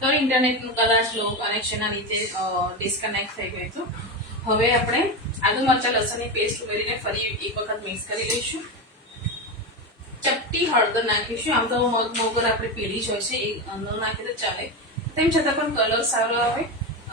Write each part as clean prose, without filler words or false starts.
તો ઇન્ટરનેટનું કદાચ લો કનેક્શનના લીધે ડિસ્કનેક્ટ થઈ ગયું હતું. હવે આપણે આદુ મરચાં લસણની પેસ્ટ ઉમેરીને ફરી એક વખત મિક્સ કરી લઈશું. ચપટી હળદર નાખીશું. આમ તો મોગર આપણે પીળી જ હોય છે, એ અંદર નાખીએ તો ચાલે, તેમ છતાં પણ કલર સારો આવે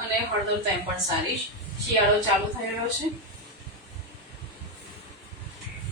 અને હળદર તેમ પણ સારી. શિયાળો ચાલુ થઈ રહ્યો છે.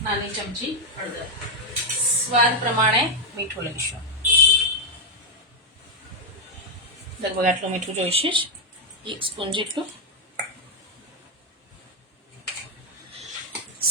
નાની ચમચી હળદર, સ્વાદ પ્રમાણે મીઠું લઈશું. લગભગ આટલું મીઠું જોઈશે જ, 1 સ્પૂન જેટલું.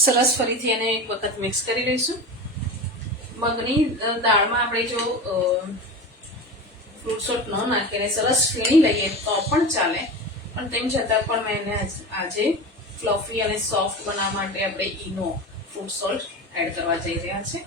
સરસ ફરીથી એને એક વખત મિક્સ કરી લઈશું. મગની દાળમાં આપણે જો ફ્રૂટ સોલ્ટ ન નાખીને સરસ છીણી લઈએ તો પણ ચાલે, પણ તેમ છતાં પણ મેં એને આજે ફ્લફી અને સોફ્ટ બનાવવા માટે આપણે ઈનો ફ્રૂટ સોલ્ટ એડ કરવા જઈ રહ્યા છે.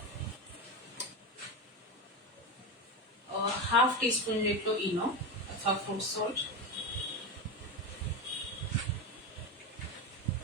1/2 ટીસ્પૂન જેટલો ઈનો અથવા ફ્રૂટ સોલ્ટ.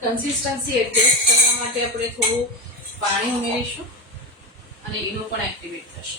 કન્સિસ્ટન્સી એડજસ્ટ કરવા માટે આપણે થોડું પાણી ઉમેરીશું અને ઈનો પણ એક્ટિવેટ થશે.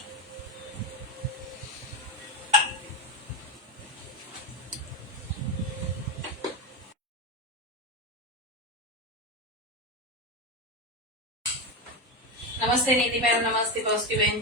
નમસ્તે નીતિ મેમ, નમસ્તે ભાસ્કીબેન,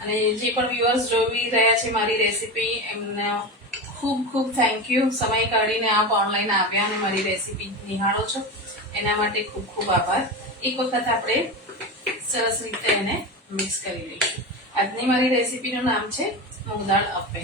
અને જે પણ વ્યુઅર્સ જોઈ રહ્યા છે મારી રેસીપી, એમને ખૂબ ખૂબ થેન્ક યુ. સમય કાઢીને આપ ઓનલાઈન આવ્યા અને મારી રેસીપી નિહાળો છો, એના માટે ખૂબ ખૂબ આભાર. એક વખત આપણે સરસ રીતે એને મિક્સ કરી લઈશું. આજની મારી રેસીપીનું નામ છે મૂંગ દાળ અપ્પે.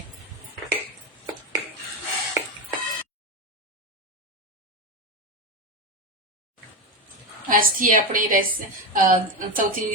આજથી આપણી સૌથી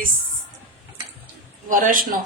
વર્ષનો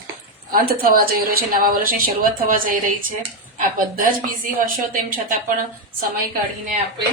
અંત થવા જઈ રહ્યો છે, નવા વર્ષની શરૂઆત થવા જઈ રહી છે. આ બધા જ બિઝી હશો, તેમ છતાં પણ સમય કાઢીને આપણે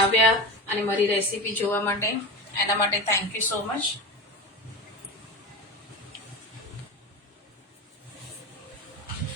આવ્યા અને મારી રેસીપી જોવા માટે, એના માટે thank you so much.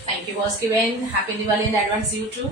Thank you ભાસ્કીબેન. Happy Diwali in advance you too.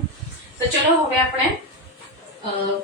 તો ચલો હવે આપણે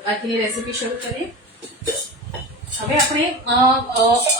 બાકીની રેસીપી શરૂ કરીએ. હવે આપણે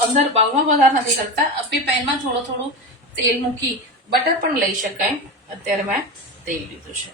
અંદર બાઉલમાં વઘાર નથી કરતા. અપ્પી પેનમાં થોડું તેલ મૂકી, બટર પણ લઈ શકાય. અત્યારે મેં તેલ લીધું છે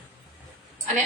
અને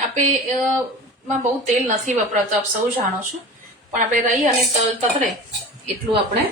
માં બહુ તેલ નથી વપરાતું, આપ સૌ જાણો છો, પણ આપણે રહી અને તલ તતડે એટલું આપણે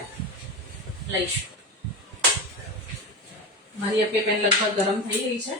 લઈશું. મારી અપ્પી પેન લગભગ ગરમ થઈ ગઈ છે.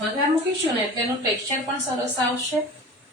વઘાર મૂકીશું ને એટલે એનું ટેક્સચર પણ સરસ આવશે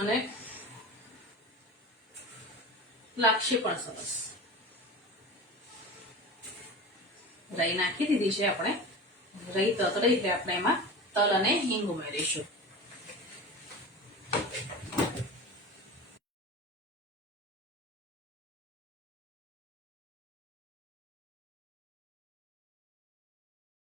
અને લાગશે પણ સરસ. રાઈ નાખી દીધી છે આપણે. રાઈ તતડે એટલે આપણે એમાં તલ અને હિંગ ઉમેરીશું.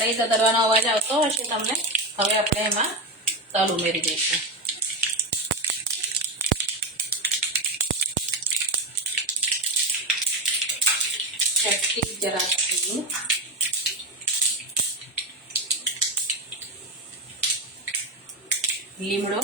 રાઈ તતડવાનો અવાજ આવતો હશે તમને. હવે આપણે એમાં તલ ઉમેરી દઈશું. ચટકી જરાક લીમડો,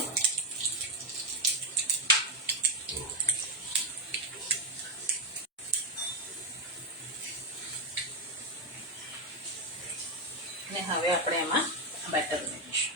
અને હવે આપણે એમાં બેટર ઉમેરીશું.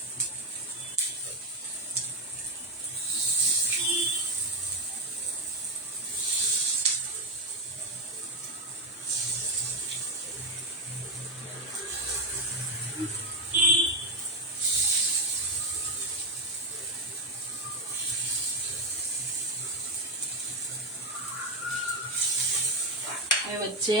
હવે વચ્ચે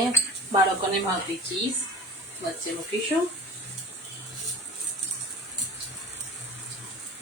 બાળકોને ભાવતી ચીઝ વચ્ચે મૂકીશું.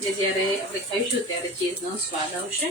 જ્યારે આપણે ખાઈશું ત્યારે ચીઝનો સ્વાદ આવશે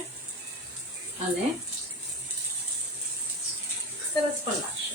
અને સરસ પણ લાગશે.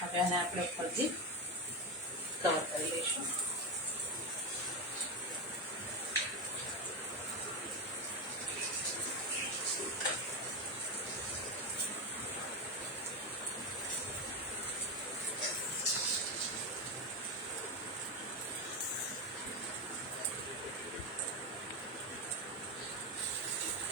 હવે આને આપણે ઉપરથી કવર કરી લઈશું.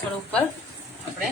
થોડું ઉપર આપણે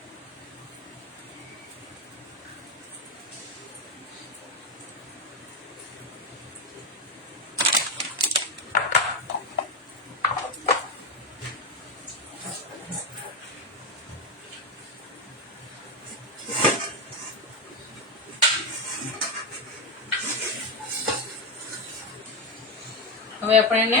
એને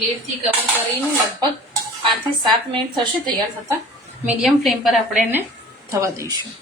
લીડથી કવર કરીને લગભગ 5 થી 7 મિનિટ થશે તૈયાર થતા. મીડિયમ ફ્લેમ પર આપણે એને થવા દઈશું.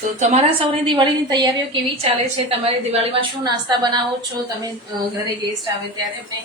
તો તમારા સૌની દિવાળીની તૈયારીઓ કેવી ચાલે છે? તમારી દિવાળીમાં શું નાસ્તા બનાવો છો? તમે ઘરે ગેસ્ટ આવે ત્યારે તમે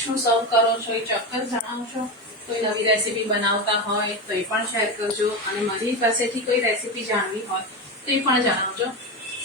શું સર્વ કરો છો એ ચોક્કસ જણાવજો. કોઈ નવી રેસીપી બનાવતા હોય તો એ પણ શેર કરજો, અને મારી પાસેથી કોઈ રેસીપી જાણવી હોય તો એ પણ જણાવજો.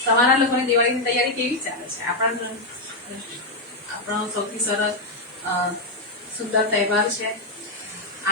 તમારા લોકોની દિવાળીની તૈયારી કેવી ચાલે છે? આપણો સૌથી સરસ સુંદર તહેવાર છે.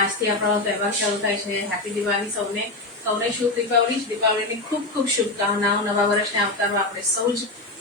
આજથી આપણો તહેવાર શરૂ થાય છે. હેપી દિવાળી સૌને. સૌને શુભ દીપાવલી. દીપાવલીની ખૂબ ખૂબ શુભકામનાઓ. નવા વર્ષને આવકારવા આપણે સૌ જ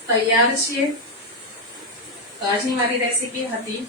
તૈયાર છીએ. આજની મારી રેસીપી હતી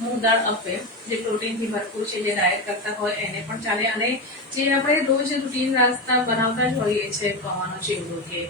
મૂંગ દાળ અપે, જે પ્રોટીનથી ભરપૂર છે. જે ડાયટ કરતા હોય એને પણ ચાલે, અને જે આપણે રોજ રૂટીન નાસ્તા બનાવતા જ હોઈએ છીએ, પૌવાનો ચેવડો કે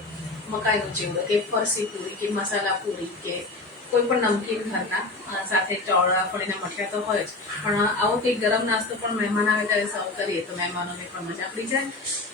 મકાઈનો ચેવડો કે ફરસી પૂરી કે મસાલા પૂરી કે કોઈ પણ નમકીન ઘરના સાથે ચોળાફળીને મઠિયા તો હોય જ, પણ આવો કંઈક ગરમ નાસ્તો પણ મહેમાન આવે ત્યારે સર્વ કરીએ તો મહેમાનોને પણ મજા પડી જાય.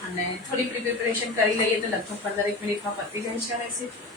અને થોડી પ્રિપેરેશન કરી લઈએ તો લગભગ 15 મિનિટમાં પતી જાય છે રેસીપી.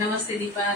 નમસ્તે Deepa.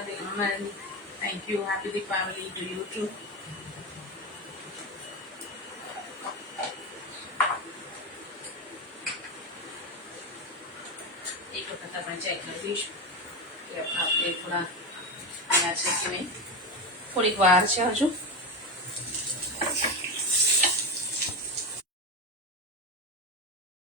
Thank you. Happy Deepavali to you too. એક વખત આપણે ચેક કરી દઈશું કે આપણે થોડા આયા છે કે નહીં. થોડીક વાર છે હજુ.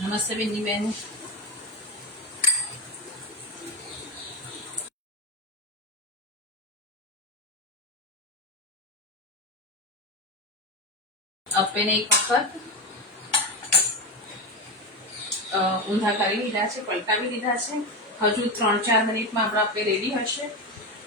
નમસ્તે બેનની બેન. અપ્પેને એક વખત ઊંધા કરી લીધા છે, પલટાવી લીધા છે. હજુ 3-4 મિનિટમાં આપણા અપ્પે રેડી હશે.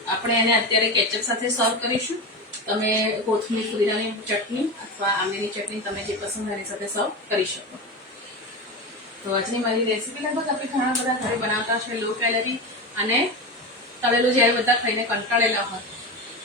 આપણે એને અત્યારે કેચઅપ સાથે સર્વ કરીશું. તમે કોથમીર પુદીનાની ચટણી અથવા આંબલીની ચટણી તમે જે પસંદ એની સાથે સર્વ કરી શકો. તો આજની મારી રેસીપી લગભગ આપણે ઘણા બધા ઘરે બનાવતા છે, લો કેલરી અને તળેલું જ્યારે બધા ખાઈને કંટાળેલા હોય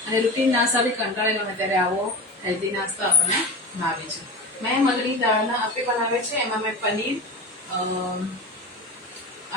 અને રૂટીન નાસ્તા બી કંટાળેલા હોય ત્યારે આવો હેલ્ધી નાસ્તો આપણને ભાવે છે. મેં મગની દાળના અપ્પે બનાવે છે. એમાં મેં પનીર,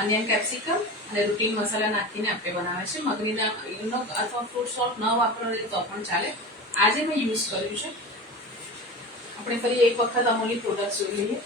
અનિયન, કેપ્સિકમ અને રૂટીન મસાલા નાખીને અપ્પે બનાવે છે. મગની દાળનો અથવા ફ્રૂટ સોલ્ટ ન વાપરો તો પણ ચાલે. આજે મેં યુઝ કર્યું છે. આપણે ફરી એક વખત અમૂલની પ્રોડક્ટ જોઈ લઈએ.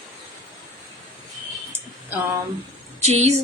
Cheese,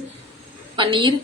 paneer,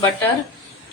butter,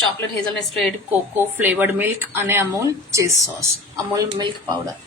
chocolate hazelnut spread, cocoa flavoured milk અને Amul cheese sauce, Amul milk powder.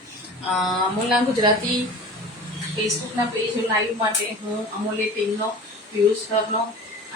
અમૂલના ગુજરાતી ફેસબુકના પેજ લાઈવ માટે હું અમૂલ્ય ટીમનો, પિયુષ સરનો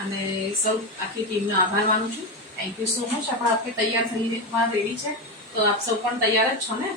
અને સૌ આખી ટીમનો આભાર માનું છું. Thank you so much. આપણા આપણે તૈયાર થઈને રેડી છે, તો આપ સૌ પણ તૈયાર જ છો ને?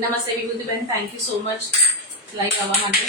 નમસ્તે વિભૂતિબેન, thank you so much live આવવા માટે.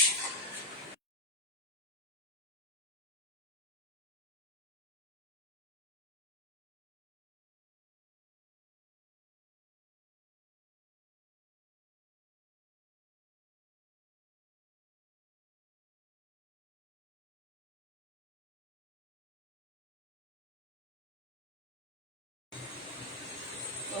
તો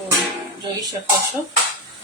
જોઈ શકો છો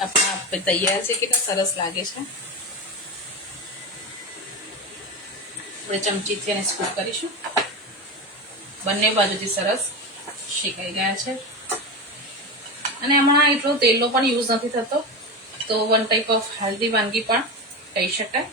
આપણા અપ્પે તૈયાર છે. કેટલા સરસ લાગે છે. આપણે ચમચીથી એને સ્કૂપ કરીશું. બંને બાજુથી સરસ શેકાઈ ગયા છે અને હમણાં એટલો તેલનો પણ યુઝ નથી થતો, તો વન ટાઈપ ઓફ હેલ્ધી વાનગી પણ કહી શકાય.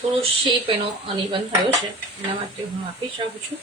થોડો શેપ એનો અનઇવન થયો છે, એના માટે હું આપી શકું છું.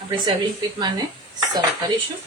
આપણે સર્વિંગ પ્લેટમાં એને સર્વ કરીશું.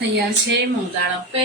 તૈયાર છે મૂંગ દાળ અપ્પે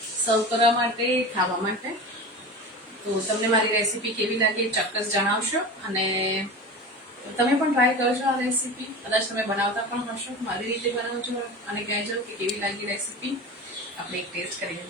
સર્વ કરવા માટે, ખાવા માટે. તો તમને મારી રેસીપી કેવી લાગી ચોક્કસ જણાવશો અને તમે પણ ટ્રાય કરજો આ રેસીપી. કદાચ તમે બનાવતા પણ હશો, મારી રીતે બનાવજો અને કહેજો કે કેવી લાગી રેસીપી. આપણે એક ટેસ્ટ કરીએ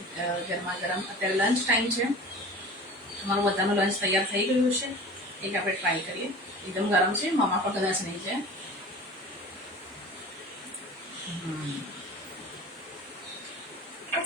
ગરમા ગરમ. અત્યારે લંચ ટાઈમ છે, અમારું બધાનું લંચ તૈયાર થઈ ગયું છે. એક આપણે ટ્રાય કરીએ. એકદમ ગરમ છે, મામા પણ કદાચ નહીં છે.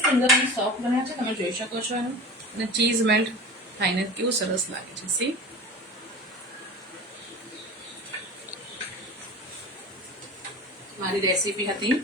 સુંદર અને સોફ્ટ બન્યા છે, તમે જોઈ શકો છો એનું. અને ચીઝ મેલ્ટ ખાઈને કેવું સરસ લાગે છે. સી, મારી રેસીપી હતી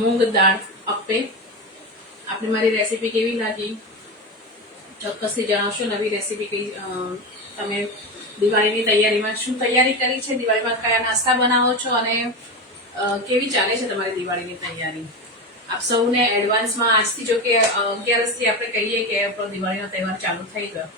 મૂંગ દાળ અપ્પે. આપણે મારી રેસીપી કેવી લાગી ચોક્કસથી જણાવશો. નવી રેસીપી કઈ તમે દિવાળીની તૈયારીમાં શું તૈયારી કરી છે, દિવાળીમાં કયા નાસ્તા બનાવો છો અને કેવી ચાલે છે તમારી દિવાળીની તૈયારી. આપ સૌને એડવાન્સમાં આજથી, જો કે 11થી આપણે કહીએ કે આપણો દિવાળીનો તહેવાર ચાલુ થઈ ગયો,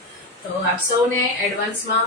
તો આપ સૌને એડવાન્સમાં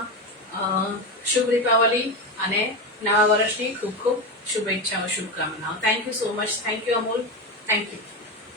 શુભ દીપાવલી અને નવા વર્ષની ખૂબ ખૂબ શુભેચ્છાઓ, શુભકામનાઓ. Thank you so much. Thank you Amul. Thank you.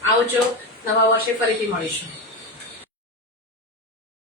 આવજો. નવા વર્ષે ફરીથી મળીશું.